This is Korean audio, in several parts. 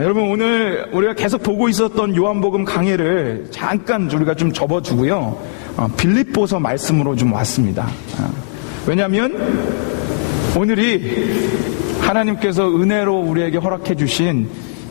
여러분, 오늘 우리가 계속 보고 있었던 요한복음 강해를 잠깐 우리가 좀 접어두고요. 빌립보서 말씀으로 좀 왔습니다. 왜냐하면 오늘이 하나님께서 은혜로 우리에게 허락해 주신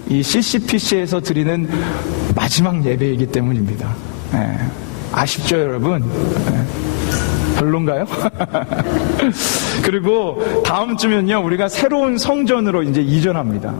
이 CCPC에서 드리는 마지막 예배이기 때문입니다. 아쉽죠, 여러분? 별론가요? 그리고 다음 주면요, 우리가 새로운 성전으로 이제 이전합니다.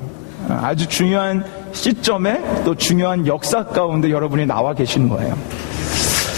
아주 중요한 시점에 또 중요한 역사 가운데 여러분이 나와 계시는 거예요.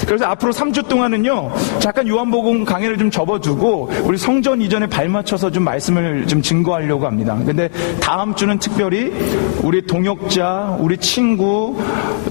그래서 앞으로 3주 동안은요, 잠깐 요한복음 강해를 좀 접어두고 우리 성전 이전에 발맞춰서 좀 말씀을 좀 증거하려고 합니다. 근데 다음 주는 특별히 우리 동역자, 우리 친구,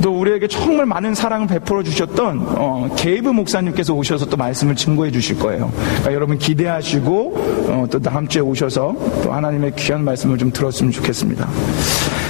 또 우리에게 정말 많은 사랑을 베풀어 주셨던 게이브 목사님께서 오셔서 또 말씀을 증거해 주실 거예요. 그러니까 여러분 기대하시고 또 다음 주에 오셔서 또 하나님의 귀한 말씀을 좀 들었으면 좋겠습니다.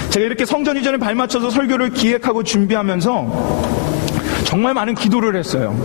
제가 이렇게 성전 이전에 발맞춰서 설교를 기획하고 준비하면서 정말 많은 기도를 했어요.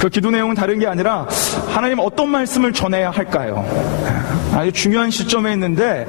그 기도 내용은 다른 게 아니라 하나님 어떤 말씀을 전해야 할까요? 아주 중요한 시점에 있는데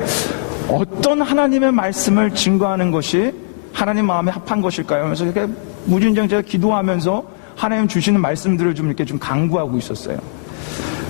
어떤 하나님의 말씀을 증거하는 것이 하나님 마음에 합한 것일까요? 그래서 이렇게 무진장 제가 기도하면서 하나님 주시는 말씀들을 좀 이렇게 좀 강구하고 있었어요.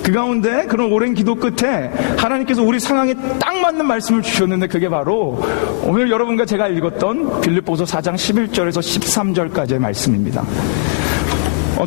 그 가운데 그런 오랜 기도 끝에 하나님께서 우리 상황에 딱 맞는 말씀을 주셨는데 그게 바로 오늘 여러분과 제가 읽었던 빌립보서 4장 11절에서 13절까지의 말씀입니다.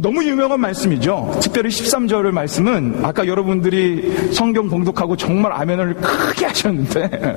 너무 유명한 말씀이죠. 특별히 13절의 말씀은 아까 여러분들이 성경 봉독하고 정말 아멘을 크게 하셨는데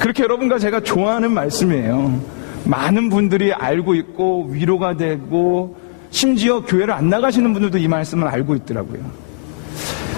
그렇게 여러분과 제가 좋아하는 말씀이에요. 많은 분들이 알고 있고 위로가 되고 심지어 교회를 안 나가시는 분들도 이 말씀을 알고 있더라고요.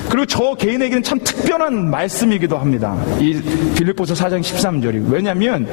그리고 저 개인에게는 참 특별한 말씀이기도 합니다. 이 빌립보서 4장 13절이. 왜냐하면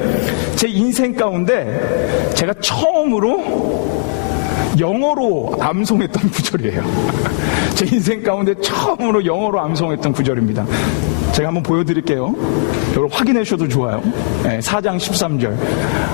제 인생 가운데 제가 처음으로 영어로 암송했던 구절이에요. 제 인생 가운데 처음으로 영어로 암송했던 구절입니다. 제가 한번 보여드릴게요. 여러분 확인해 주셔도 좋아요. 4장 13절.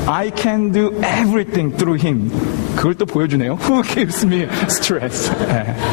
I can do everything through him. 그걸 또 보여주네요. Who gives me strength.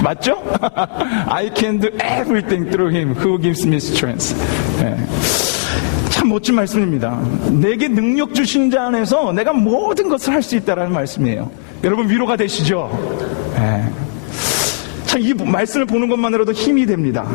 맞죠? I can do everything through him. Who gives me strength. 참 멋진 말씀입니다. 내게 능력 주신 자 안에서 내가 모든 것을 할 수 있다라는 말씀이에요. 여러분 위로가 되시죠? 참 이 말씀을 보는 것만으로도 힘이 됩니다.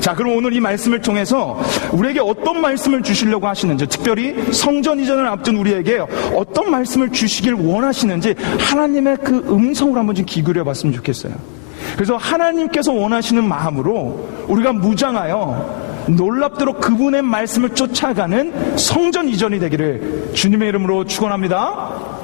자, 그럼 오늘 이 말씀을 통해서 우리에게 어떤 말씀을 주시려고 하시는지, 특별히 성전 이전을 앞둔 우리에게 어떤 말씀을 주시길 원하시는지 하나님의 그 음성을 한번 좀 기울여 봤으면 좋겠어요. 그래서 하나님께서 원하시는 마음으로 우리가 무장하여 놀랍도록 그분의 말씀을 쫓아가는 성전 이전이 되기를 주님의 이름으로 축원합니다.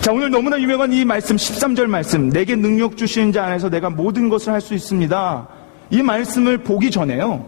자, 오늘 너무나 유명한 이 말씀 13절 말씀, 내게 능력 주신 자 안에서 내가 모든 것을 할 수 있습니다. 이 말씀을 보기 전에요,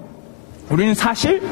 우리는 사실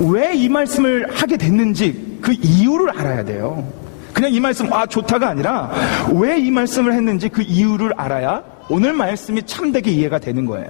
왜 이 말씀을 하게 됐는지 그 이유를 알아야 돼요. 그냥 이 말씀 좋다가 아니라 왜 이 말씀을 했는지 그 이유를 알아야 오늘 말씀이 참되게 이해가 되는 거예요.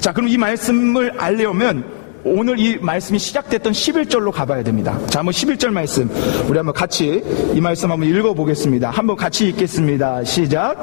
자, 그럼 이 말씀을 알려면 오늘 이 말씀이 시작됐던 11절로 가봐야 됩니다. 자, 한번 11절 말씀 우리 한번 같이 이 말씀 한번 읽어보겠습니다. 한번 같이 읽겠습니다. 시작.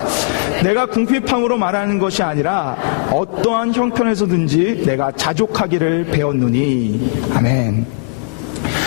내가 궁핍함으로 말하는 것이 아니라 어떠한 형편에서든지 내가 자족하기를 배웠노니. 아멘.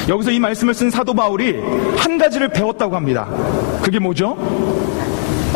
여기서 이 말씀을 쓴 사도 바울이 한 가지를 배웠다고 합니다. 그게 뭐죠?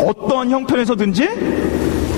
어떠한 형편에서든지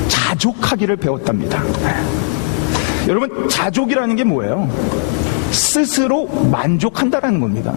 자족하기를 배웠답니다. 여러분, 자족이라는 게 뭐예요? 스스로 만족한다라는 겁니다.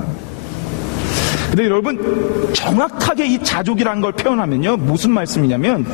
근데 여러분, 정확하게 이 자족이라는 걸 표현하면요, 무슨 말씀이냐면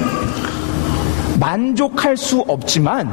만족할 수 없지만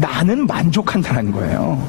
나는 만족한다는 거예요.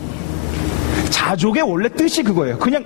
자족의 원래 뜻이 그거예요. 그냥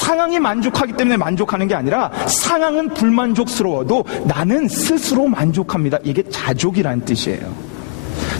상황이 만족하기 때문에 만족하는 게 아니라 상황은 불만족스러워도 나는 스스로 만족합니다. 이게 자족이라는 뜻이에요.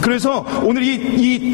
그래서 오늘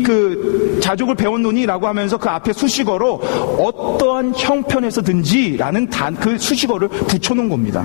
그 자족을 배웠노니라고 하면서 그 앞에 수식어로 어떠한 형편에서든지라는 그 수식어를 붙여놓은 겁니다.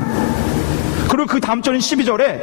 그리고 그 다음 절인 12절에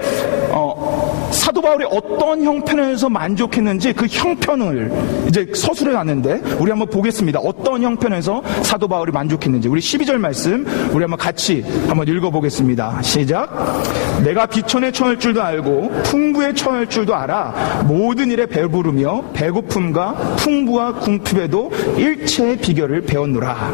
사도 바울이 어떤 형편에서 만족했는지 그 형편을 이제 서술해 놨는데 우리 한번 보겠습니다. 어떤 형편에서 사도 바울이 만족했는지 우리 12절 말씀 우리 한번 같이 한번 읽어보겠습니다. 시작. 내가 비천에 처할 줄도 알고 풍부에 처할 줄도 알아 모든 일에 배부르며 배고픔과 풍부와 궁핍에도 일체의 비결을 배웠노라.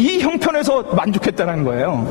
이 형편에서 만족했다는 거예요.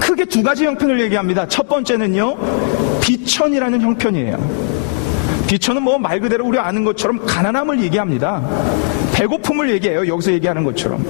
크게 두 가지 형편을 얘기합니다. 첫 번째는요, 비천이라는 형편이에요. 비천은 뭐 말 그대로 우리 아는 것처럼 가난함을 얘기합니다. 배고픔을 얘기해요. 여기서 얘기하는 것처럼.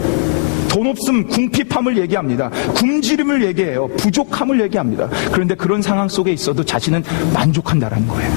돈 없음, 궁핍함을 얘기합니다. 굶주림을 얘기해요. 부족함을 얘기합니다. 그런데 그런 상황 속에 있어도 자신은 만족한다는 거예요.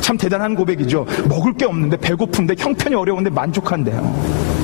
참 대단한 고백이죠. 먹을 게 없는데, 배고픈데, 형편이 어려운데 만족한대요.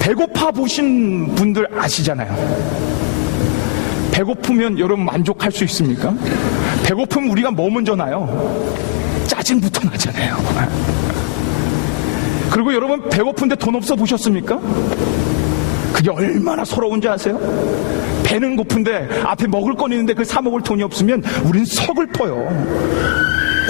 배고파 보신 분들 아시잖아요. 배고프면 여러분 만족할 수 있습니까? 배고프면 우리가 뭐 먼저 나요? 짜증부터 나잖아요. 그리고 여러분 배고픈데 돈 없어 보셨습니까? 그게 얼마나 서러운지 아세요? 배는 고픈데 앞에 먹을 건 있는데 그 사 먹을 돈이 없으면 우린 서글퍼요.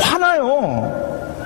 화나요.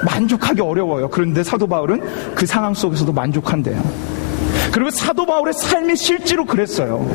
만족하기 어려워요. 그런데 사도 바울은 그 상황 속에서도 만족한대요. 그리고 사도 바울의 삶이 실제로 그랬어요.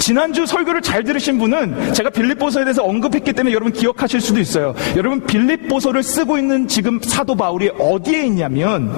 지난주 설교를 잘 들으신 분은 제가 빌립보서에 대해서 언급했기 때문에 여러분 기억하실 수도 있어요. 여러분 빌립보서를 쓰고 있는 지금 사도 바울이 어디에 있냐면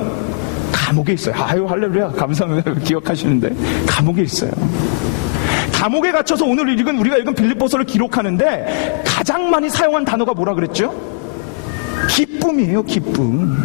감옥에 있어요. 아유 할렐루야, 감사합니다. 기억하시는데 감옥에 있어요. 감옥에 갇혀서 오늘 우리가 읽은 빌립보서를 기록하는데 가장 많이 사용한 단어가 뭐라 그랬죠? 기쁨이에요. 기쁨.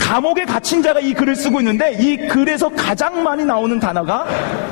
감옥에 갇힌 자가 이 글을 쓰고 있는데 이 글에서 가장 많이 나오는 단어가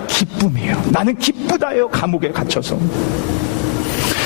기쁨이에요. 나는 기쁘다예요. 감옥에 갇혀서.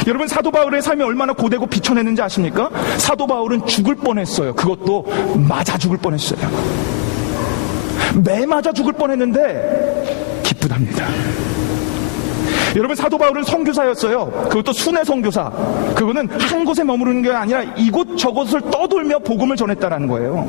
여러분 사도 바울의 삶이 얼마나 고되고 비천했는지 아십니까? 사도 바울은 죽을 뻔했어요. 그것도 맞아 죽을 뻔했어요. 매 맞아 죽을 뻔했는데 기쁘답니다. 여러분 사도 바울은 선교사였어요. 그것도 순회 선교사. 그거는 한 곳에 머무르는 게 아니라 이곳저곳을 떠돌며 복음을 전했다는 거예요.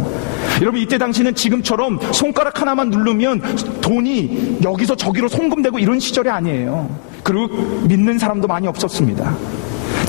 여러분 이때 당시는 지금처럼 손가락 하나만 누르면 돈이 여기서 저기로 송금되고 이런 시절이 아니에요. 그리고 믿는 사람도 많이 없었습니다.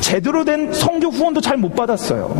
제대로 된 선교 후원도 잘 못 받았어요.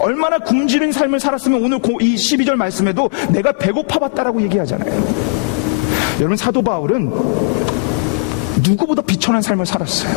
얼마나 굶주린 삶을 살았으면 오늘 이 12절 말씀에도 내가 배고파봤다라고 얘기하잖아요. 여러분 사도 바울은 누구보다 비천한 삶을 살았어요.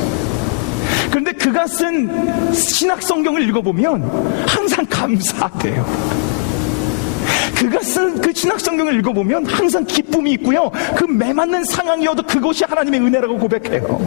그런데 그가 쓴 신약 성경을 읽어보면 항상 감사돼요. 그가 쓴 그 신약 성경을 읽어보면 항상 기쁨이 있고요. 그 매맞는 상황이어도 그것이 하나님의 은혜라고 고백해요.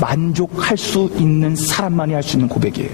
만족할 수 있는 사람만이 할 수 있는 고백이에요.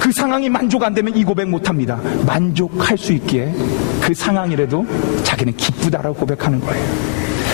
그 상황이 만족 안 되면 이 고백 못합니다. 만족할 수 있기에 그 상황이라도 자기는 기쁘다라고 고백하는 거예요.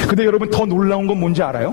근데 여러분 더 놀라운 건 뭔지 알아요?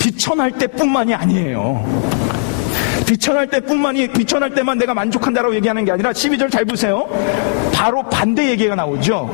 비천할 때뿐만이 아니에요. 비천할 때만 내가 만족한다라고 얘기하는 게 아니라 12절 잘 보세요. 바로 반대 얘기가 나오죠.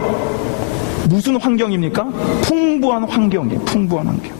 무슨 환경입니까? 풍부한 환경이에요. 풍부한 환경.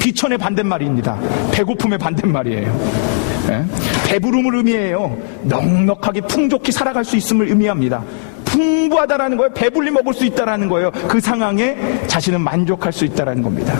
비천의 반대말입니다. 배고픔의 반대말이에요. 네? 배부름을 의미해요. 넉넉하게 풍족히 살아갈 수 있음을 의미합니다. 풍부하다라는 거예요. 배불리 먹을 수 있다라는 거예요. 그 상황에 자신은 만족할 수 있다라는 겁니다.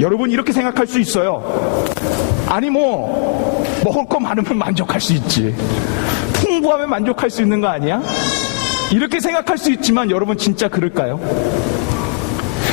여러분 이렇게 생각할 수 있어요. 아니 먹을 거 많으면 만족할 수 있지. 풍부하면 만족할 수 있는 거 아니야? 이렇게 생각할 수 있지만 여러분 진짜 그럴까요?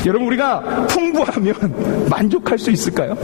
여러분 우리가 풍부하면 만족할 수 있을까요?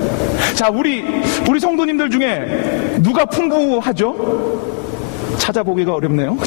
자, 우리 성도님들 중에 누가 풍부하죠? 찾아보기가 어렵네요.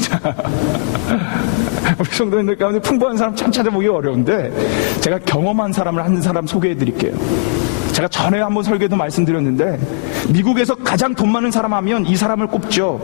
우리 성도님들 가운데 풍부한 사람 참 찾아보기가 어려운데 제가 경험한 사람을 한 사람 소개해 드릴게요. 제가 전에 한번 설교에도 말씀드렸는데 미국에서 가장 돈 많은 사람 하면 이 사람을 꼽죠.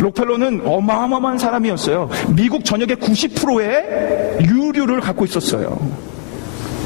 록펠러는 어마어마한 사람이었어요. 미국 전역의 90%의 유류를 갖고 있었어요.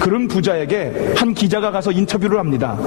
그런 부자에게 한 기자가 가서 인터뷰를 합니다.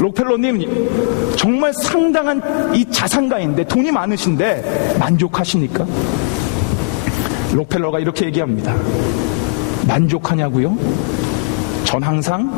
록펠러님 정말 상당한 이 자산가인데 돈이 많으신데 만족하십니까? 록펠러가 이렇게 얘기합니다. 만족하냐고요? 전 항상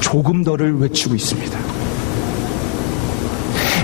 조금 더를 외치고 있습니다.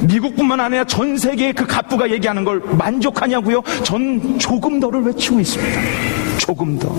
미국뿐만 아니라 전 세계의 그 갑부가 얘기하는 걸 만족하냐고요? 전 조금 더를 외치고 있습니다. 조금 더.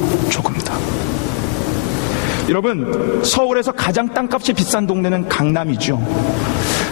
여러분 서울에서 가장 땅값이 비싼 동네는 강남이죠.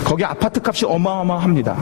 거기 아파트 값이 어마어마합니다.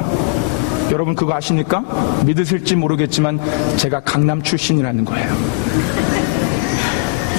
여러분 그거 아십니까? 믿으실지 모르겠지만 제가 강남 출신이라는 거예요.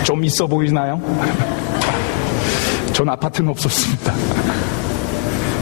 좀 있어 보이나요? 전 아파트는 없었습니다.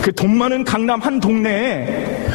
그 돈 많은 강남 한 동네에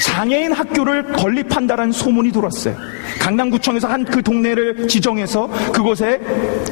장애인 학교를 건립한다라는 소문이 돌았어요. 강남구청에서 한 그 동네를 지정해서 그곳에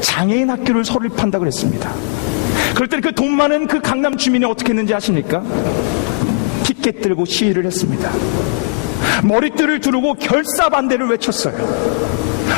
장애인 학교를 설립한다고 그랬습니다. 그럴 때 그 돈 많은 그 강남 주민이 어떻게 했는지 아십니까? 피켓 들고 시위를 했습니다. 머리띠를 두르고 결사 반대를 외쳤어요.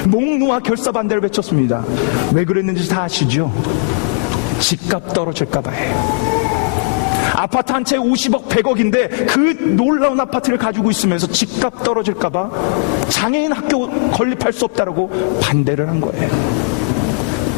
목 놓아 결사 반대를 외쳤습니다. 왜 그랬는지 다 아시죠? 집값 떨어질까 봐요. 아파트 한 채 50억 100억인데 그 놀라운 아파트를 가지고 있으면서 집값 떨어질까 봐 장애인 학교 건립할 수 없다라고 반대를 한 거예요.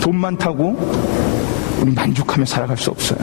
돈 많다고 우리 만족하며 살아갈 수 없어요.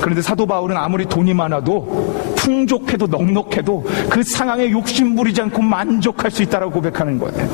그런데 사도 바울은 아무리 돈이 많아도 풍족해도 넉넉해도 그 상황에 욕심 부리지 않고 만족할 수 있다라고 고백하는 거예요.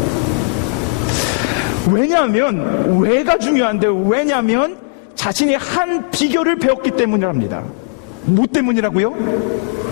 왜냐하면 왜가 중요한데요. 왜냐하면 자신이 한 비결을 배웠기 때문이랍니다. 뭐 때문이라고요?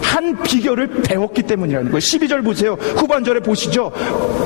한 비결을 배웠기 때문이라는 거예요. 12절 보세요. 후반절에 보시죠.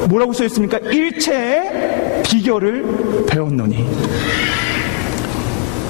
뭐라고 써 있습니까? 일체의 비결을 배웠노니.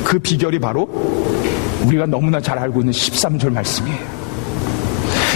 그 비결이 바로 우리가 너무나 잘 알고 있는 13절 말씀이에요.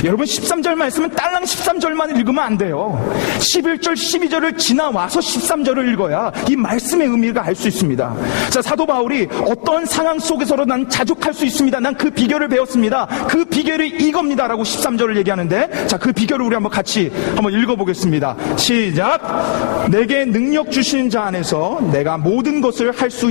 여러분 13절 말씀은 딸랑 13절만 읽으면 안 돼요. 11절 12절을 지나와서 13절을 읽어야 이 말씀의 의미를 알 수 있습니다. 자, 사도 바울이 어떤 상황 속에서도 난 자족할 수 있습니다. 난 그 비결을 배웠습니다. 그 비결이 이겁니다 라고 13절을 얘기하는데, 자, 그 비결을 우리 한번 같이 한번 읽어보겠습니다. 시작. 내게 능력 주신 자 안에서 내가 모든 것을 할 수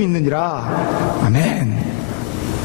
있느니라. 아멘.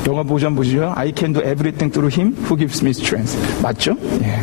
영어 버전 보시죠. I can do everything through him who gives me strength. 맞죠? 예.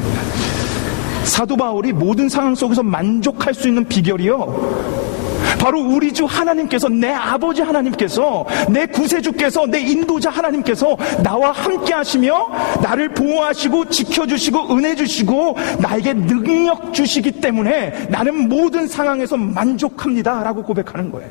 사도 바울이 모든 상황 속에서 만족할 수 있는 비결이요, 바로 우리 주 하나님께서, 내 아버지 하나님께서, 내 구세주께서, 내 인도자 하나님께서 나와 함께 하시며 나를 보호하시고 지켜주시고 은혜 주시고 나에게 능력 주시기 때문에 나는 모든 상황에서 만족합니다 라고 고백하는 거예요.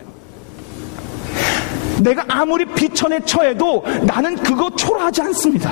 내가 아무리 비천에 처해도 나는 그거 초라하지 않습니다.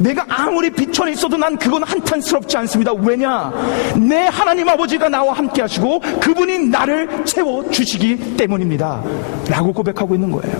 내가 아무리 비천에 있어도 난 그건 한탄스럽지 않습니다. 왜냐? 내 하나님 아버지가 나와 함께 하시고 그분이 나를 채워주시기 때문입니다 라고 고백하고 있는 거예요.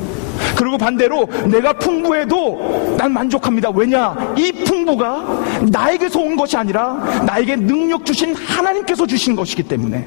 그리고 반대로 내가 풍부해도 난 만족합니다. 왜냐? 이 풍부가 나에게서 온 것이 아니라 나에게 능력 주신 하나님께서 주신 것이기 때문에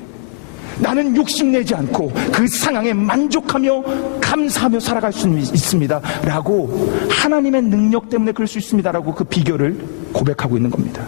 나는 욕심내지 않고 그 상황에 만족하며 감사하며 살아갈 수 있습니다 라고, 하나님의 능력 때문에 그럴 수 있습니다 라고 그 비결을 고백하고 있는 겁니다.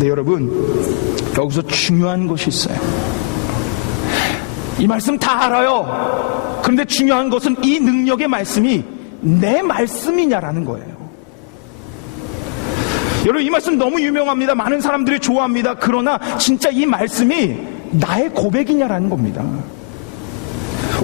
네, 여러분, 여기서 중요한 것이 있어요. 이 말씀 다 알아요. 그런데 중요한 것은 이 능력의 말씀이 내 말씀이냐라는 거예요. 여러분, 이 말씀 너무 유명합니다. 많은 사람들이 좋아합니다. 그러나 진짜 이 말씀이 나의 고백이냐라는 겁니다.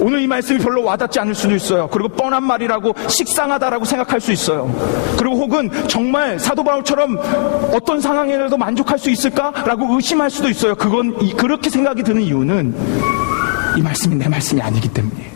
오늘 이 말씀이 별로 와닿지 않을 수도 있어요. 그리고 뻔한 말이라고, 식상하다라고 생각할 수 있어요. 그리고 혹은 정말 사도 바울처럼 어떤 상황에라도 만족할 수 있을까라고 의심할 수도 있어요. 그건 그렇게 생각이 드는 이유는 이 말씀이 내 말씀이 아니기 때문이에요.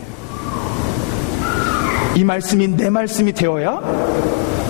이 말씀이 내 말씀이 되어야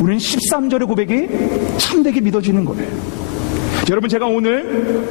우리는 13절의 고백이 참되게 믿어지는 거예요. 여러분, 제가 오늘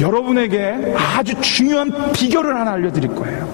여러분에게 아주 중요한 비결을 하나 알려드릴 거예요.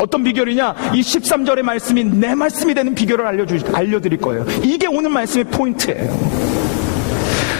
어떤 비결이냐? 이 13절의 말씀이 내 말씀이 되는 비결을 알려드릴 거예요. 이게 오늘 말씀의 포인트예요.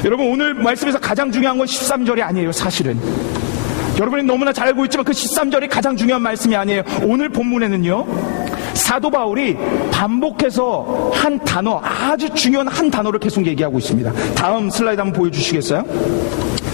여러분, 오늘 말씀에서 가장 중요한 건 13절이 아니에요. 사실은 여러분이 너무나 잘 알고 있지만 그 13절이 가장 중요한 말씀이 아니에요. 오늘 본문에는요, 사도 바울이 반복해서 한 단어, 아주 중요한 한 단어를 계속 얘기하고 있습니다. 다음 슬라이드 한번 보여주시겠어요?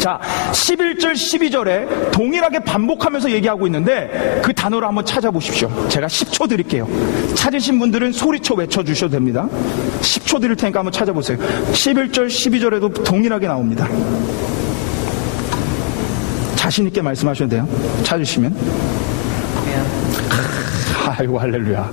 자, 11절 12절에 동일하게 반복하면서 얘기하고 있는데 그 단어를 한번 찾아보십시오. 제가 10초 드릴게요. 찾으신 분들은 소리쳐 외쳐주셔도 됩니다. 10초 드릴 테니까 한번 찾아보세요. 11절 12절에도 동일하게 나옵니다. 자신 있게 말씀하셔도 돼요. 찾으시면. 아이고, 할렐루야.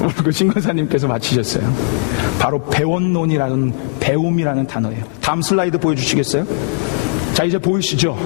우리 그 신권사님께서 맞히셨어요. 바로 배웠노니라는, 배움이라는 단어예요. 다음 슬라이드 보여주시겠어요? 자, 이제 보이시죠?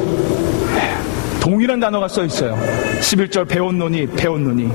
동일한 단어가 써 있어요. 11절 배웠노니, 배웠노니.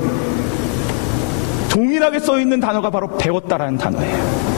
동일하게 써 있는 단어가 바로 배웠다라는 단어예요.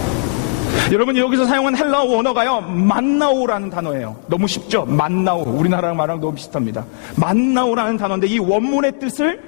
여러분, 여기서 사용한 헬라어 원어가요, 만나오라는 단어예요. 너무 쉽죠? 만나오. 우리나라 말랑 너무 비슷합니다. 만나오라는 단어인데 이 원문의 뜻을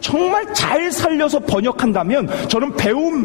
정말 잘 살려서 번역한다면 저는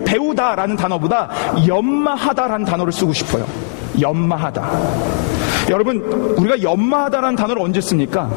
배우다라는 단어보다 연마하다라는 단어를 쓰고 싶어요. 연마하다. 여러분, 우리가 연마하다라는 단어를 언제 씁니까?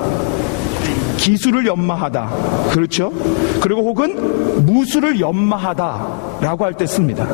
기술을 연마하다, 그렇죠? 그리고 혹은 무술을 연마하다라고 할 때 씁니다.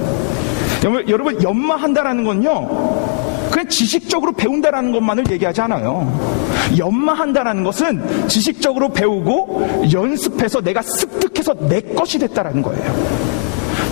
여러분, 연마한다라는 건요, 그냥 지식적으로 배운다라는 것만을 얘기하지 않아요. 연마한다라는 것은 지식적으로 배우고 연습해서 내가 습득해서 내 것이 됐다라는 거예요.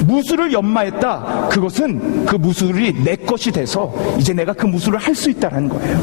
무술을 연마했다, 그것은 그 무술이 내 것이 돼서 이제 내가 그 무술을 할 수 있다라는 거예요.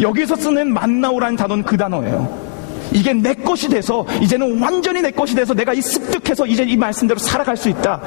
여기서 쓰는 만나오라는 단어는 그 단어예요. 이게 내 것이 돼서 이제는 완전히 내 것이 돼서 내가 이 습득해서 이제 이 말씀대로 살아갈 수 있다.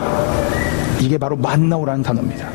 이게 바로 만나오라는 단어입니다.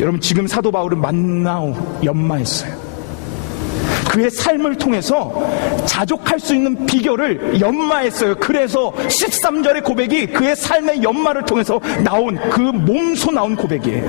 여러분, 지금 사도 바울은 만나오, 연마했어요. 그의 삶을 통해서 자족할 수 있는 비결을 연마했어요. 그래서 13절의 고백이 그의 삶의 연마를 통해서 나온, 그 몸소 나온 고백이에요.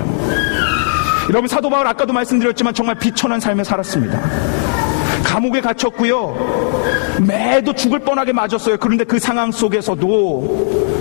여러분, 사도 바울 아까도 말씀드렸지만 정말 비천한 삶을 살았습니다. 감옥에 갇혔고요, 매도 죽을 뻔하게 맞았어요. 그런데 그 상황 속에서도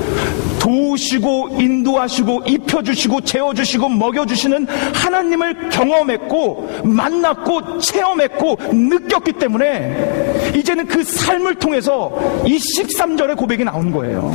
도우시고 인도하시고 입혀주시고 재워주시고 먹여주시는 하나님을 경험했고 만났고 체험했고 느꼈기 때문에 이제는 그 삶을 통해서 이 13절의 고백이 나온 거예요.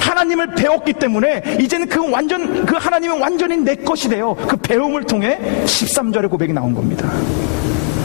하나님을 배웠기 때문에 이제는 그 하나님은 완전히 내 것이 돼요. 그 배움을 통해 13절의 고백이 나온 겁니다.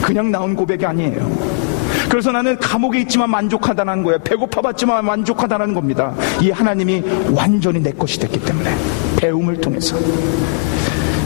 그냥 나온 고백이 아니에요. 그래서 나는 감옥에 있지만 만족하다는 거예요. 배고파봤지만 만족하다는 겁니다. 이 하나님이 완전히 내 것이 됐기 때문에, 배움을 통해서.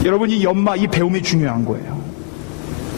여러분, 이 연마, 이 배움이 중요한 거예요.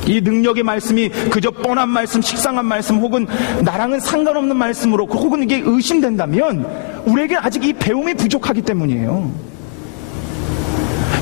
이 능력의 말씀이 그저 뻔한 말씀, 식상한 말씀, 혹은 나랑은 상관없는 말씀으로, 혹은 이게 의심된다면 우리에게 아직 이 배움이 부족하기 때문이에요.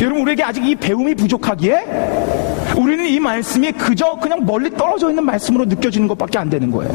여러분, 우리에게 아직 이 배움이 부족하기에 우리는 이 말씀이 그냥 멀리 떨어져 있는 말씀으로 느껴지는 것밖에 안 되는 거예요.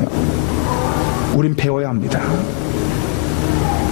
우린 배워야 합니다.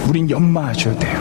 우린 연마하셔야 돼요.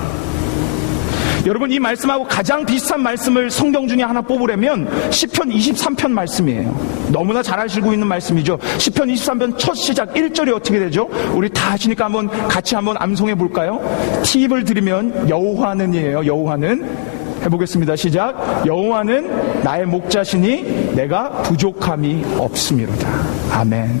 여러분, 이 말씀하고 가장 비슷한 말씀을 성경 중에 하나 뽑으려면 시편 23편 말씀이에요. 너무나 잘 아시고 있는 말씀이죠. 시편 23편 첫 시작 1절이 어떻게 되죠? 우리 다 하시니까 같이 한번 암송해 볼까요? 팁을 드리면 여호와는이에요. 여호와는. 해보겠습니다. 시작. 여호와는 나의 목자시니 내가 부족함이 없음이로다. 아멘.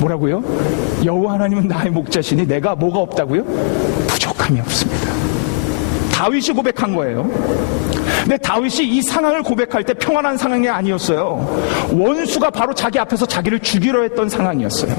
뭐라고요? 여호와 하나님은 나의 목자시니 내가 뭐가 없다고요? 부족함이 없습니다. 다윗이 고백한 거예요. 근데 다윗이 이 상황을 고백할 때 평안한 상황이 아니었어요. 원수가 바로 자기 앞에서 자기를 죽이려 했던 상황이었어요.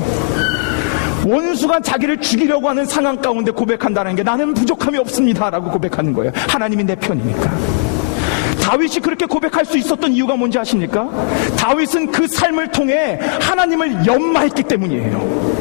원수가 자기를 죽이려고 하는 상황 가운데 고백한다는 게, 나는 부족함이 없습니다 라고 고백하는 거예요. 하나님이 내 편이니까. 다윗이 그렇게 고백할 수 있었던 이유가 뭔지 아십니까? 다윗은 그 삶을 통해 하나님을 연마했기 때문이에요.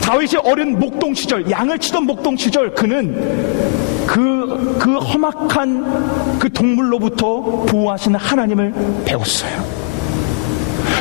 다윗이 어린 목동 시절, 양을 치던 목동 시절, 그는 그 험악한 그 동물로부터 보호하시는 하나님을 배웠어요.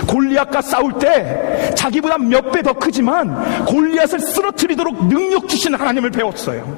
골리앗과 싸울 때 자기보다 몇 배 더 크지만 골리앗을 쓰러뜨리도록 능력 주시는 하나님을 배웠어요.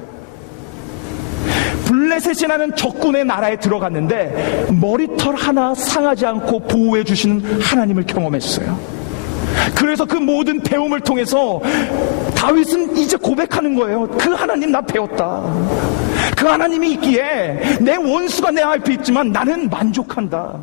블레셋이라는 적군의 나라에 들어갔는데 머리털 하나 상하지 않고 보호해 주시는 하나님을 경험했어요. 그래서 그 모든 배움을 통해서 다윗은 이제 고백하는 거예요. 그 하나님 나 배웠다. 그 하나님이 있기에 내 원수가 내 앞에 있지만 나는 만족한다.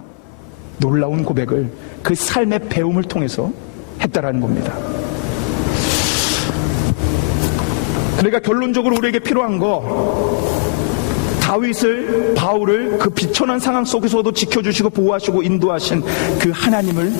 놀라운 고백을 그 삶의 배움을 통해서 했다라는 겁니다. 그러니까 결론적으로 우리에게 필요한 거, 다윗을, 바울을 그 비천한 상황 속에서도 지켜주시고 보호하시고 인도하신 그 하나님을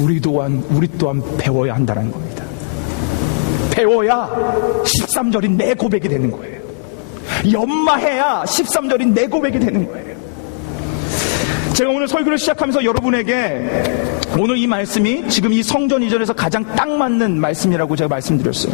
우리 또한 배워야 한다는 겁니다. 배워야 13절이 내 고백이 되는 거예요. 연마해야 13절이 내 고백이 되는 거예요. 제가 오늘 설교를 시작하면서 여러분에게 오늘 이 말씀이 지금 이 성전 이전에서 가장 딱 맞는 말씀이라고 제가 말씀드렸어요.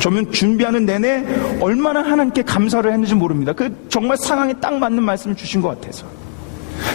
저는 준비하는 내내 얼마나 하나님께 감사를 했는지 모릅니다. 그 정말 상황에 딱 맞는 말씀을 주신 것 같아서.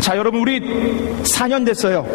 자, 여러분, 우리 4년 됐어요.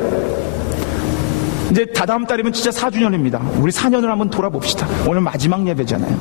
이제 다다음 달이면 진짜 4주년입니다. 우리 4년을 한번 돌아봅시다. 오늘 마지막 예배잖아요.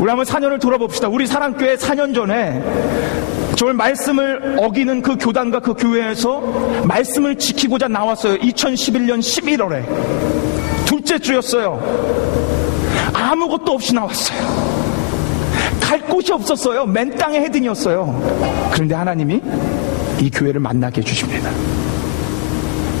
우리 한번 4년을 돌아봅시다. 우리 사랑교회 4년 전에 정말 말씀을 어기는 그 교단과 그 교회에서 말씀을 지키고자 나왔어요. 2011년 11월에 둘째 주였어요. 아무것도 없이 나왔어요. 갈 곳이 없었어요. 맨 땅의 헤딩이었어요. 그런데 하나님이 이 교회를 만나게 해주십니다.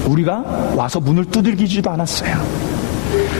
우리가 와서 문을 두들기지도 않았어요.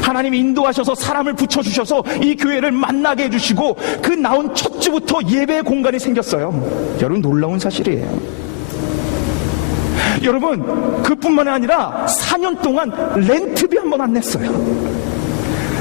하나님이 인도하셔서 사람을 붙여주셔서 이 교회를 만나게 해주시고 그 나온 첫 주부터 예배의 공간이 생겼어요. 여러분, 놀라운 사실이에요. 여러분, 그뿐만 아니라 4년 동안 렌트비 한 번 안 냈어요.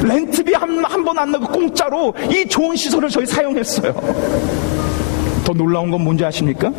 렌트비 한 번 안 내고 공짜로 이 좋은 시설을 저희 사용했어요. 더 놀라운 건 뭔지 아십니까?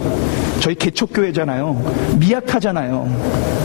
저희 개척교회잖아요. 미약하잖아요.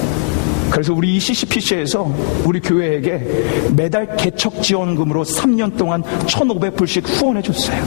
그래서 우리 이 CCPC에서 우리 교회에게 매달 개척 지원금으로 3년 동안 1,500불씩 후원해 줬어요.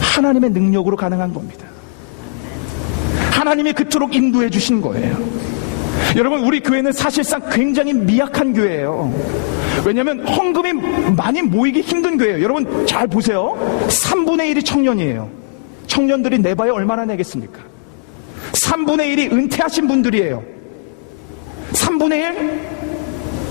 하나님의 능력으로 가능한 겁니다. 하나님이 그토록 인도해 주신 거예요. 여러분, 우리 교회는 사실상 굉장히 미약한 교회예요. 왜냐하면 헌금이 많이 모이기 힘든 교회예요. 여러분 잘 보세요. 3분의 1이 청년이에요. 청년들이 내봐야 얼마나 내겠습니까? 3분의 1이 은퇴하신 분들이에요. 3분의 1?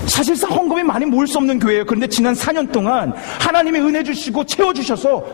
사실상 헌금이 많이 모일 수 없는 교회예요. 그런데 지난 4년 동안 하나님이 은혜 주시고 채워주셔서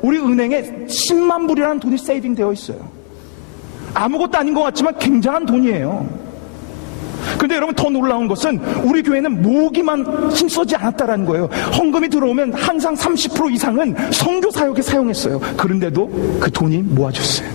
우리 은행에 10만 불이라는 돈이 세이빙 되어 있어요. 아무것도 아닌 것 같지만 굉장한 돈이에요. 그런데 여러분, 더 놀라운 것은 우리 교회는 모으기만 힘쓰지 않았다는 거예요. 헌금이 들어오면 항상 30% 이상은 선교 사역에 사용했어요. 그런데도 그 돈이 모아졌어요.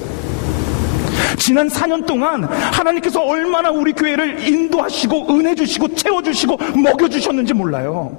지난 4년 동안 하나님께서 얼마나 우리 교회를 인도하시고 은혜 주시고 채워주시고 먹여주셨는지 몰라요.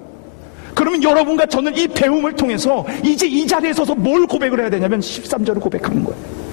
그러면 여러분과 저는 이 배움을 통해서 이제 이 자리에 서서 뭘 고백을 해야 되냐면 13절을 고백하는 거예요.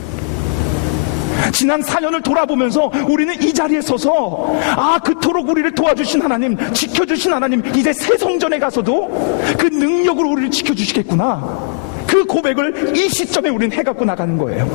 지난 4년을 돌아보면서 우리는 이 자리에 서서 그토록 우리를 도와주신 하나님, 지켜주신 하나님, 이제 새 성전에 가서도 그 능력으로 우리를 지켜주시겠구나, 그 고백을 이 시점에 우리는 해갖고 나가는 거예요.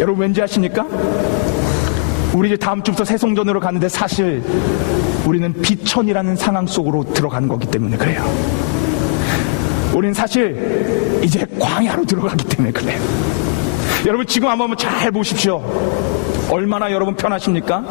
여러분, 왠지 아십니까? 우리 이제 다음 주부터 새 성전으로 가는데 사실 우리는 비천이라는 상황 속으로 들어가는 거기 때문에 그래요. 우리는 사실 이제 광야로 들어가기 때문에 그래요. 여러분, 지금 한번 잘 보십시오. 얼마나 여러분 편하십니까?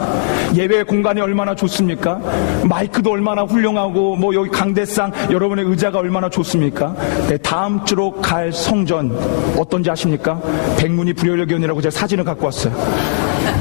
예배 공간이 얼마나 좋습니까? 마이크도 얼마나 훌륭하고 여기 강대상 여러분의 의자가 얼마나 좋습니까? 네, 다음 주로 갈 성전 어떤지 아십니까? 백문이 불여일견이라고 제가 사진을 갖고 왔어요.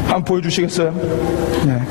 한번 보여주시겠어요? 네.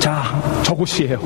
자, 저곳이에요.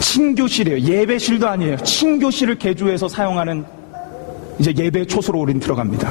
친교실이에요. 예배실도 아니에요. 친교실을 개조해서 사용하는 이제 예배 초소로 우린 들어갑니다.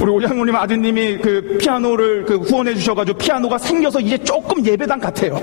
우리 오장모님 아드님이 그 피아노를 후원해 주셔가지고 피아노가 생겨서 이제 조금 예배당 같아요.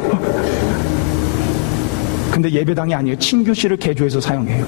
근데 예배당이 아니에요. 친교실을 개조해서 사용해요.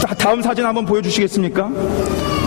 자, 다음 사진 한번 보여주시겠습니까?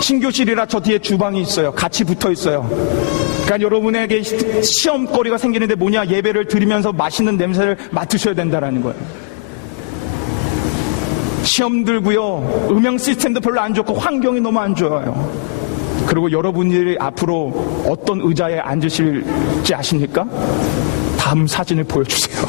친교실이라 저 뒤에 주방이 있어요. 같이 붙어 있어요. 그러니까 여러분에게 시험거리가 생기는데 뭐냐? 예배를 드리면서 맛있는 냄새를 맡으셔야 된다라는 거예요. 시험 들고요, 음향 시스템도 별로 안 좋고 환경이 너무 안 좋아요. 그리고 여러분들이 앞으로 어떤 의자에 앉으실지 아십니까? 다음 사진을 보여주세요.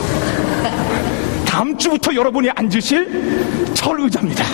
다음 주부터 여러분이 앉으실 철의자입니다.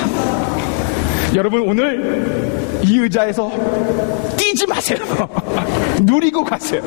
여러분, 오늘 이 의자에서 뛰지 마세요. 누리고 가세요.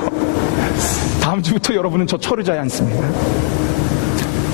다음 주부터 여러분은 저 철의자에 앉습니다.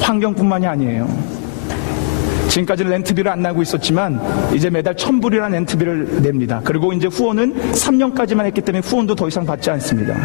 환경뿐만이 아니에요. 지금까지는 렌트비를 안 내고 있었지만 이제 매달 1,000불이라는 렌트비를 냅니다. 그리고 이제 후원은 3년까지만 했기 때문에 후원도 더 이상 받지 않습니다.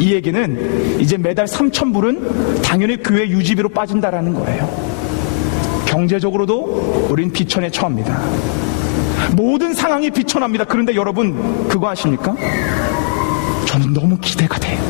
이 얘기는 이제 매달 3,000불은 당연히 교회 유지비로 빠진다라는 거예요. 경제적으로도 우린 비천에 처합니다. 모든 상황이 비천합니다. 그런데 여러분, 그거 아십니까? 저는 너무 기대가 돼요.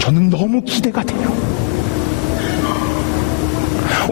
저는 너무 기대가 돼요.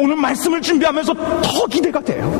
오늘 말씀을 준비하면서 더 기대가 돼요.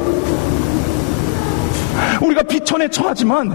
우리가 비천에 처하지만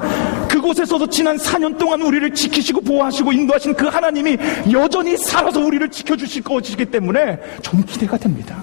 그곳에서도 지난 4년 동안 우리를 지키시고 보호하시고 인도하신 그 하나님이 여전히 살아서 우리를 지켜주실 것이기 때문에 좀 기대가 됩니다.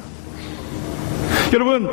여러분,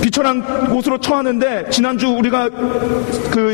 비천한 곳으로 처하는데 지난주 우리가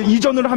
이사를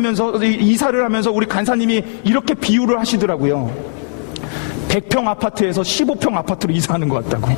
하면서 우리 간사님이 이렇게 비유를 하시더라고요. 100평 아파트에서 15평 아파트로 이사하는 것 같다고.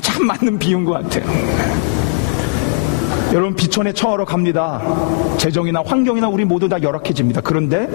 참 맞는 비유인 것 같아요. 여러분, 비천에 처하러 갑니다. 재정이나 환경이나 우리 모두 다 열악해집니다. 그런데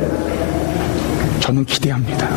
저는 기대합니다.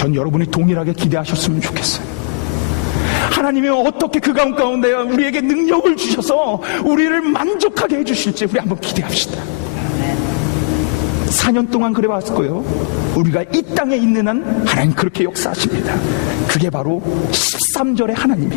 전 여러분이 동일하게 기대하셨으면 좋겠어요. 하나님이 어떻게 그 가운데 우리에게 능력을 주셔서 우리를 만족하게 해주실지 우리 한번 기대합시다. 4년 동안 그래 왔을 거예요. 우리가 이 땅에 있는 한 하나님 그렇게 역사하십니다. 그게 바로 13절의 하나님이.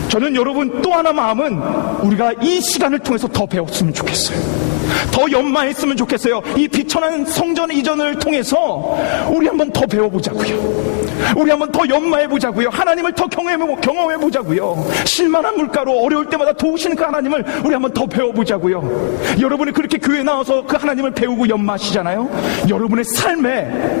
저는 여러분 또 하나 마음은 우리가 이 시간을 통해서 더 배웠으면 좋겠어요. 더 연마했으면 좋겠어요. 이 비천한 성전 이전을 통해서 우리 한번 더 배워보자고요. 우리 한번 더 연마해보자고요. 하나님을 더 경험해보자고요. 실만한 물가로 어려울 때마다 도우시는 그 하나님을 우리 한번 더 배워보자고요. 여러분이 그렇게 교회 나와서 그 하나님을 배우고 연마하시잖아요. 여러분의 삶에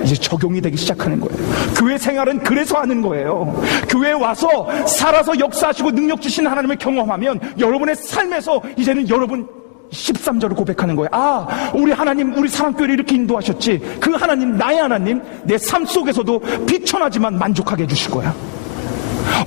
이제 적용이 되기 시작하는 거예요. 교회 생활은 그래서 하는 거예요. 교회에 와서 살아서 역사하시고 능력 주시는 하나님을 경험하면 여러분의 삶에서 이제는 여러분 13절을 고백하는 거예요. 아, 우리 하나님, 우리 사랑교회를 이렇게 인도하셨지. 그 하나님, 나의 하나님, 내 삶 속에서도 비천하지만 만족하게 해주실 거야.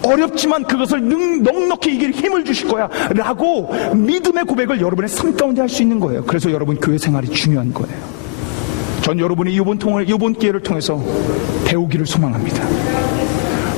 어렵지만 그것을 넉넉히 이길 힘을 주실 거야 라고 믿음의 고백을 여러분의 삶 가운데 할 수 있는 거예요. 그래서 여러분 교회 생활이 중요한 거예요. 전 여러분이 이번 기회를 통해서 배우기를 소망합니다.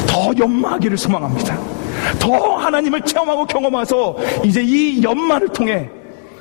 더 연마하기를 소망합니다. 더 하나님을 체험하고 경험해서 이제 이 연마를 통해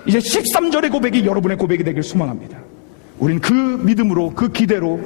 이제 13절의 고백이 여러분의 고백이 되길 소망합니다. 우린 그 믿음으로, 그 기대로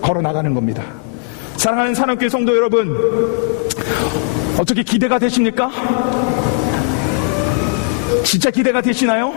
걸어나가는 겁니다. 사랑하는 사랑교회 성도 여러분, 어떻게 기대가 되십니까? 진짜 기대가 되시나요?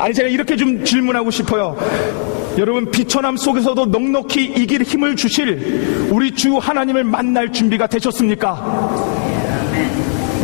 아니, 제가 이렇게 좀 질문하고 싶어요. 여러분, 비천함 속에서도 넉넉히 이길 힘을 주실 우리 주 하나님을 만날 준비가 되셨습니까?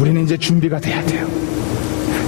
우리는 이제 준비가 돼야 돼요.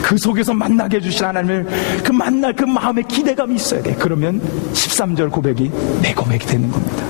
그 속에서 만나게 해주신 하나님을 그 만날 그 마음의 기대감이 있어야 돼. 그러면 13절 고백이 내 고백이 되는 겁니다.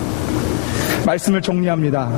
말씀을 정리합니다.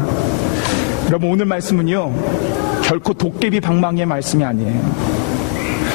여러분, 오늘 말씀은요 결코 도깨비 방망이의 말씀이 아니에요.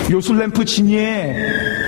요술램프 지니에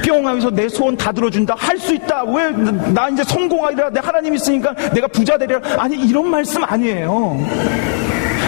뿅 하면서 내 소원 다 들어준다, 할 수 있다, 왜 나 이제 성공하리라, 내 하나님 있으니까 내가 부자 되리라, 아니, 이런 말씀 아니에요.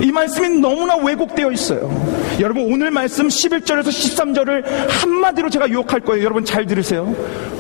이 말씀이 너무나 왜곡되어 있어요. 여러분, 오늘 말씀 11절에서 13절을 한마디로 제가 요약할 거예요. 여러분 잘 들으세요.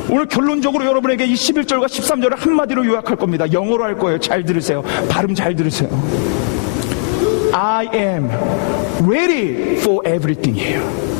오늘 결론적으로 여러분에게 이 11절과 13절을 한마디로 요약할 겁니다. 영어로 할 거예요. 잘 들으세요. 발음 잘 들으세요. I am ready for everything이에요.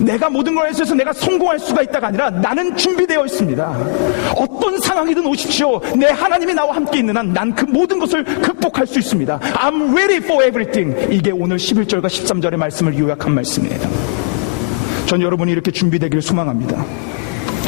내가 모든 걸 해서 내가 성공할 수가 있다가 아니라 나는 준비되어 있습니다. 어떤 상황이든 오십시오. 내 하나님이 나와 함께 있는 한 난 그 모든 것을 극복할 수 있습니다. I'm ready for everything. 이게 오늘 11절과 13절의 말씀을 요약한 말씀이에요. 전 여러분이 이렇게 준비되기를 소망합니다.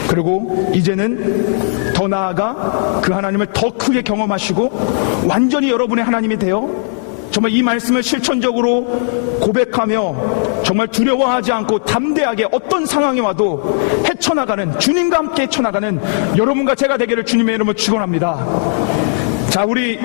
그리고 이제는 더 나아가 그 하나님을 더 크게 경험하시고 완전히 여러분의 하나님이 되어 정말 이 말씀을 실천적으로 고백하며 정말 두려워하지 않고 담대하게 어떤 상황이 와도 헤쳐나가는, 주님과 함께 헤쳐나가는 여러분과 제가 되기를 주님의 이름으로 축원합니다. 자, 우리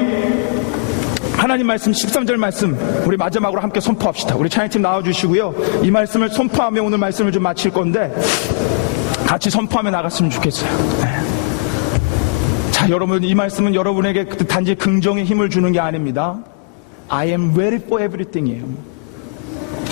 하나님 말씀 13절 말씀 우리 마지막으로 함께 선포합시다. 우리 찬양팀 나와주시고요. 이 말씀을 선포하며 오늘 말씀을 좀 마칠 건데 같이 선포하며 나갔으면 좋겠어요. 자, 여러분, 이 말씀은 여러분에게 단지 긍정의 힘을 주는 게 아닙니다. I am ready for everything이에요.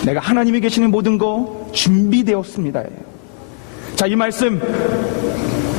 내가 하나님이 계시는 모든 거 준비되었습니다. 자, 이 말씀,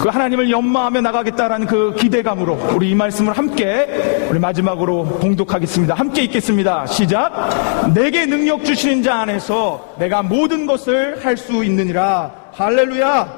그 하나님을 연마하며 나가겠다라는 그 기대감으로 우리 이 말씀을 함께 우리 마지막으로 봉독하겠습니다. 함께 읽겠습니다. 시작. 내게 능력 주시는 자 안에서 내가 모든 것을 할 수 있느니라. 할렐루야.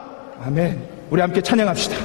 아멘. 우리 함께 찬양합시다.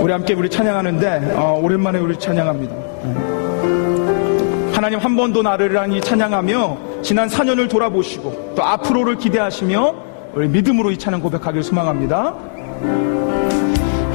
우리 함께 우리 찬양하는데 오랜만에 우리 찬양합니다. 하나님, 한 번도 나를 위한 이 찬양하며 지난 4년을 돌아보시고 또 앞으로를 기대하시며 우리 믿음으로 이 찬양 고백하기를 소망합니다.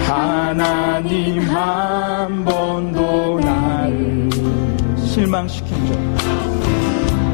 하나님, 한 번도 나를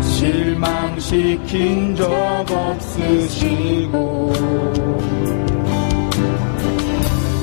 실망시킨 적 없으시고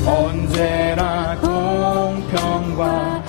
언제나 공평과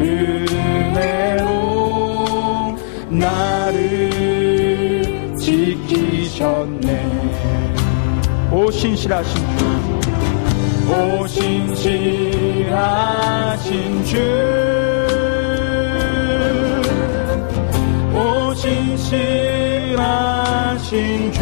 은혜로 나를 지키셨네. 오 신실하신 주, 오 신실하신 주, 오 신실하신 주,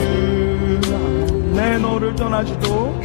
내 너를 떠나지도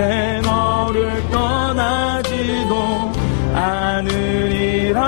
내 너를 떠나지도 않으리라.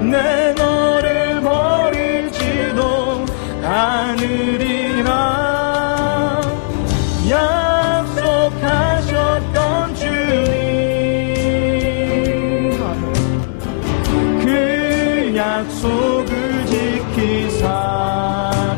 내 너를 버리지도 않으리라. 약속하셨던 주님, 그 약속을 지키사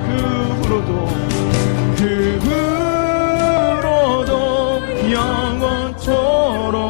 그 후로도 영원토록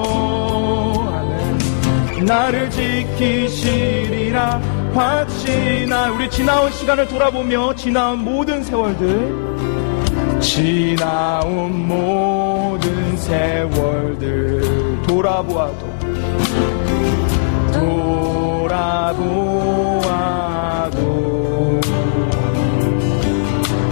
나를 지키시리라 확신하. 우리 지나온 시간을 돌아보며 지나온 모든 세월들, 지나온 모든 세월들 돌아보아도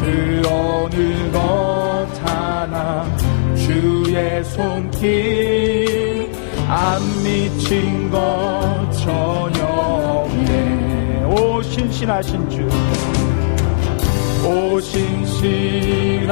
그 어느 것 하나 주의 손길 안 미친 것 전혀 없네. 오 신실하신 주, 오 신실하신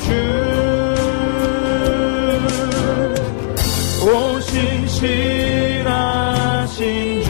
주, 오 신실하신 주.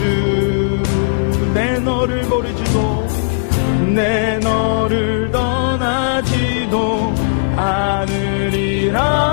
내 너를 버리지도 내 너를 떠나지도 않으리라.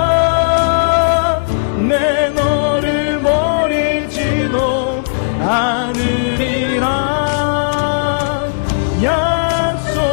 내 너를 버리지도 않으리라.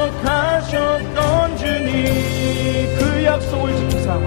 약속하셨던 주님, 그 약속을 지키사,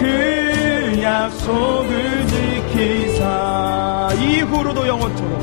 그 약속을 지키사 이후로도 영원토록,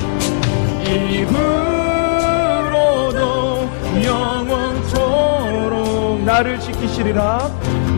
이후로도 영원토록 나를 지키시리라.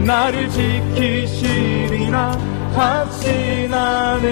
나를 지키시리라 확신하네.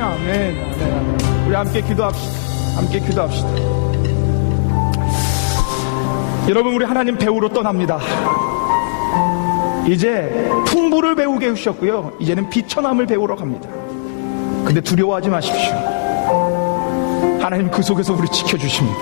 아멘, 아멘, 아멘. 우리 함께 기도합시다. 함께 기도합시다. 여러분, 우리 하나님 배우러 떠납니다. 이제 풍부를 배우게 해주셨고요, 이제는 비천함을 배우러 갑니다. 근데 두려워하지 마십시오. 하나님 그 속에서 우리 지켜주십니다.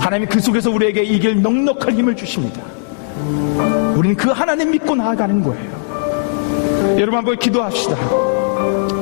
하나님 그 속에서 우리에게 이길 넉넉한 힘을 주십니다. 우리는 그 하나님 믿고 나아가는 거예요. 여러분 한번 기도합시다.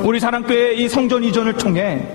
우리 사랑교회 이 성전 이전을 통해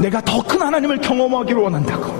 내가 더 큰 하나님을 경험하기를 원한다고,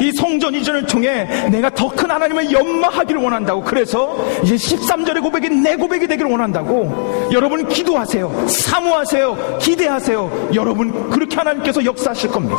이 성전 이전을 통해 내가 더 큰 하나님을 연마하기를 원한다고, 그래서 이제 13절의 고백이 내 고백이 되기를 원한다고 여러분 기도하세요. 사모하세요. 기대하세요. 여러분 그렇게 하나님께서 역사하실 겁니다.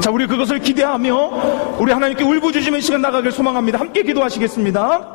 자, 우리 그것을 기대하며 우리 하나님께 울부짖으며 시간 나가길 소망합니다. 함께 기도하시겠습니다.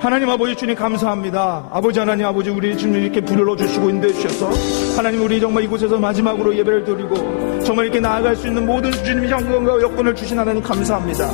하나님 아버지 주님 감사합니다. 아버지 하나님 아버지, 우리 주님 이렇게 불러주시고 인도해 주셔서 하나님, 우리 정말 이곳에서 마지막으로 예배를 드리고 정말 이렇게 나아갈 수 있는 모든 주님의 현금과 여건을 주신 하나님 감사합니다.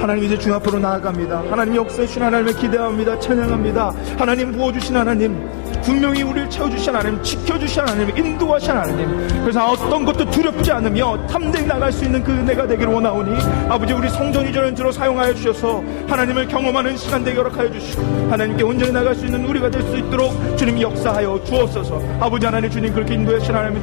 하나님 이제 주님 앞으로 나아갑니다. 하나님 역사해 주신 하나님을 기대합니다. 찬양합니다. 하나님 부어주신 하나님, 분명히 우리를 채워주신 하나님, 지켜주신 하나님, 인도하신 하나님, 그래서 어떤 것도 두렵지 않으며 탐대히 나갈 수 있는 그 은혜가 되기를 원하오니 아버지, 우리 성전 이전을 들어 사용하여 주셔서 하나님을 경험하는 시간 되게 허락하여 주시고 하나님께 온전히 나갈 수 있는 우리가 될 수 있도록 주님 역사하여 주옵소서. 아버지 하나님, 주님 그렇게 인도하신 하나님을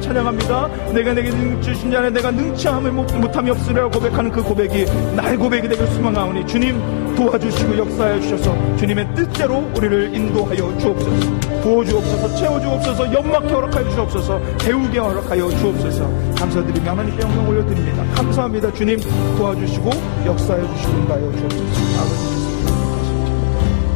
찬양합니다. 내가 내게 주신 자는 내가 능치함을 못함이 없으리라고 고백하는 그 고백이 나의 고백이 되길 소망하오니 주님 도와주시고 역사하여 주셔서 주님의 뜻대로 우리를 인도하여 주옵소서. 부어주옵소서. 채워주옵소서. 연막해 허락하여 주옵소서. 배우게 허락하여 주옵소서. 감사드리며 하나님께 영광 올려드립니다. 감사합니다. 주님 도와주시고 역사해 주시고 인도하여 주옵소서. 아버지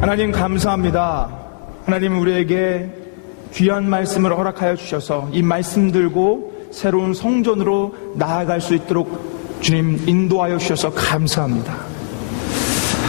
하나님 감사합니다. 하나님 우리에게 귀한 말씀을 허락하여 주셔서 이 말씀 들고 새로운 성전으로 나아갈 수 있도록 주님 인도하여 주셔서 감사합니다.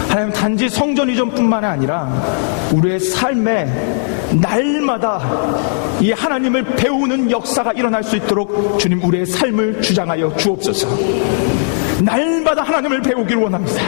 하나님, 단지 성전 이전뿐만 아니라 우리의 삶에 날마다 이 하나님을 배우는 역사가 일어날 수 있도록 주님 우리의 삶을 주장하여 주옵소서. 날마다 하나님을 배우기를 원합니다.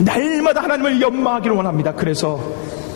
날마다 하나님을 연마하기를 원합니다. 그래서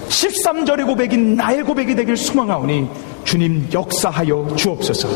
13절의 고백이 나의 고백이 되길 소망하오니 주님 역사하여 주옵소서.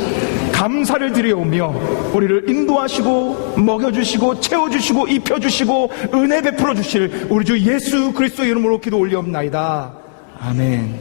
감사를 드려오며 우리를 인도하시고 먹여주시고 채워주시고 입혀주시고 은혜 베풀어 주실 우리 주 예수 그리스도의 이름으로 기도 올리옵나이다. 아멘.